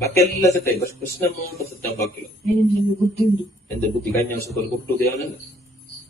ബാക്കി എല്ലാം സെറ്റായി. പക്ഷെ കൃഷ്ണൻ മാത്രം സെറ്റാൻ ബാക്കില്ല. ബുദ്ധിമുട്ട് എന്റെ ബുദ്ധി കഴിഞ്ഞ വർഷത്തെ ഒരു കുട്ടുകയാണ്.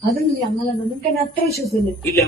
അത് നീ അങ്ങനെ നിനക്ക് എന്നെ അത്ര വിശ്വാസമില്ല. ഇല്ല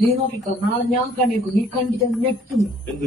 നീ നോക്കിക്കോ, നാളെ ഞാൻ കണിയേക്കും, നീ കണ്ടിട്ട് ഞെട്ടും. എന്ത്?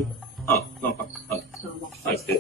ആ നോക്കാം. ശരി.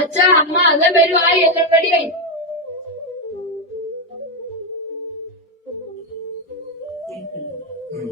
അച്ഛാ അമ്മ അതെ വരുവായി, എല്ലാം റെഡിയായി.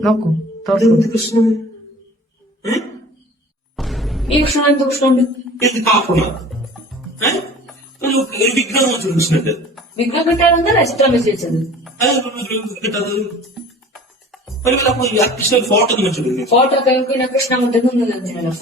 നോക്കൂ കൃഷ്ണൻ ഈ കൃഷ്ണൻ എന്ത് കൃഷ്ണുണ്ട്? എന്ത് കാപ്പണ ഒരു വിഗ്രഹം വെച്ചു കൃഷ്ണന്റെ. വിഗ്രഹം കിട്ടാതെ ചിത്രം വെച്ച് വെച്ചത്. കിട്ടാത്തത് ഒരു കൃഷ്ണ ഫോട്ടോ വെച്ചു. ഫോട്ടോ ഒക്കെ കൃഷ്ണ കൊണ്ട് നിന്നില്ല,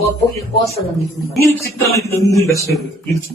പോസ്റ്റർ തന്നിട്ടുണ്ട്. ഇങ്ങനെ ചിത്രം വരയ്ക്കുന്ന കൃഷ്ണൻ വിളിച്ചു.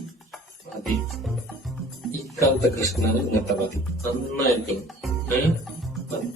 മതി ഇക്കാലത്തെ കൃഷ്ണന് ഇങ്ങനത്തെ മതി. നന്നായിരിക്കണം. മതി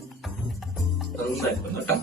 നന്നായിരിക്കണം കേട്ടാ.